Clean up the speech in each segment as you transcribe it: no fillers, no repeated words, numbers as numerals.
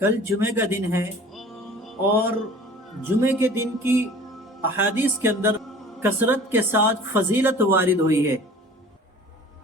کل جمعے کا دن ہے اور جمعے کے دن کی احادیث کے اندر کثرت کے ساتھ فضیلت وارد ہوئی ہے۔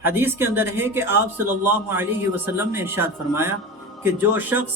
حدیث کے اندر ہے کہ آپ صلی اللہ علیہ وسلم نے ارشاد فرمایا کہ جو شخص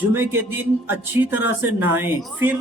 جمعے کے دن اچھی طرح سے نہائے، پھر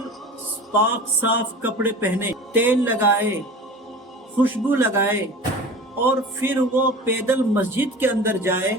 پاک صاف کپڑے پہنے، تیل لگائے، خوشبو لگائے اور پھر وہ پیدل مسجد کے اندر جائے،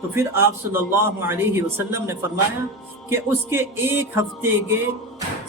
تو پھر آپ صلی اللہ علیہ وسلم نے فرمایا کہ اس کے ایک ہفتے کے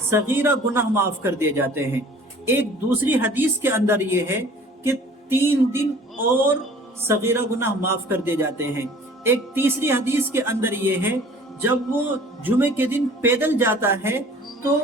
صغیرہ گناہ معاف کر دیے جاتے ہیں۔ ایک دوسری حدیث کے اندر یہ ہے کہ 3 دن اور صغیرہ گناہ معاف کر دیے جاتے ہیں۔ ایک تیسری حدیث کے اندر یہ ہے جب وہ جمعے کے دن پیدل جاتا ہے تو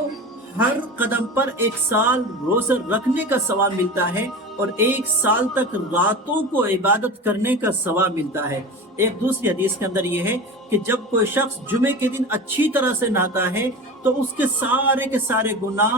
ہر قدم پر 1 سال روزہ رکھنے کا ثواب ملتا ہے اور 1 سال تک راتوں کو عبادت کرنے کا ثواب ملتا ہے۔ ایک دوسری حدیث کے اندر یہ ہے کہ جب کوئی شخص جمعے کے دن اچھی طرح سے نہاتا ہے تو اس کے سارے گناہ،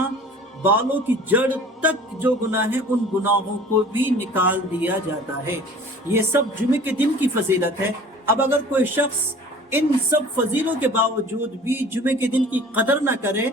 بالوں کی جڑ تک جو گناہ ہیں ان گناہوں کو بھی نکال دیا جاتا ہے۔ یہ سب جمعے کے دن کی فضیلت ہے۔ اب اگر کوئی شخص ان سب فضیلوں کے باوجود بھی جمعے کے دن کی قدر نہ کرے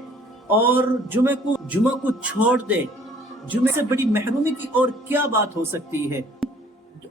اور جمعہ کو چھوڑ دے، جمعے سے بڑی محرومی کی اور کیا بات ہو سکتی ہے؟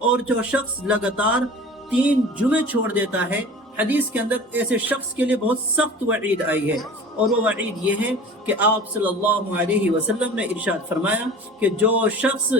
اور جو شخص لگاتار 3 جمعے چھوڑ دیتا ہے، حدیث کے اندر ایسے شخص کے لیے بہت سخت وعید آئی ہے، اور وہ وعید یہ ہے کہ آپ صلی اللہ علیہ وسلم نے ارشاد فرمایا کہ جو شخص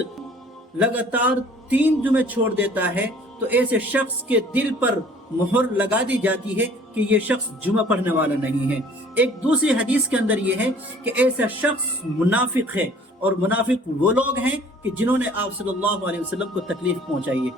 لگاتار 3 جمعے چھوڑ دیتا ہے تو ایسے شخص کے دل پر مہر لگا دی جاتی ہے کہ یہ شخص جمعہ پڑھنے والا نہیں ہے۔ ایک دوسری حدیث کے اندر یہ ہے کہ ایسا شخص منافق ہے، اور منافق وہ لوگ ہیں کہ جنہوں نے آپ صلی اللہ علیہ وسلم کو تکلیف پہنچائی ہے۔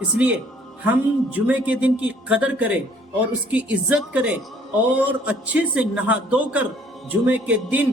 اس لیے ہم جمعے کے دن کی قدر کریں اور اس کی عزت کریں اور اچھے سے نہا دھو کر جمعے کے دن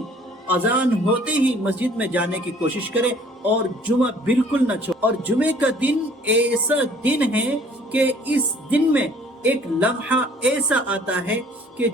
اذان ہوتے ہی مسجد میں جانے کی کوشش کریں اور جمعہ بالکل نہ چھوڑیں۔ اور جمعے کا دن ایسا دن ہے کہ اس دن میں ایک لمحہ ایسا آتا ہے کہ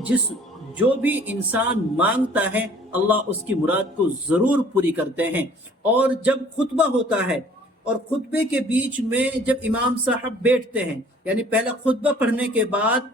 جو بھی انسان مانگتا ہے اللہ اس کی مراد کو ضرور پوری کرتے ہیں۔ اور جب خطبہ ہوتا ہے اور خطبے کے بیچ میں جب امام صاحب بیٹھتے ہیں، یعنی پہلا خطبہ پڑھنے کے بعد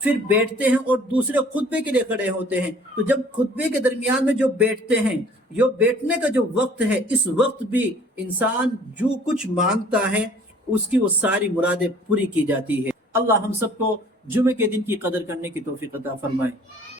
پھر بیٹھتے ہیں اور دوسرے خطبے کے لیے کھڑے ہوتے ہیں، تو جب خطبے کے درمیان میں جو بیٹھتے ہیں، جو بیٹھنے کا جو وقت ہے، اس وقت بھی انسان جو کچھ مانگتا ہے اس کی وہ ساری مرادیں پوری کی جاتی ہے۔ اللہ ہم سب کو جمعے کے دن کی قدر کرنے کی توفیق عطا فرمائے۔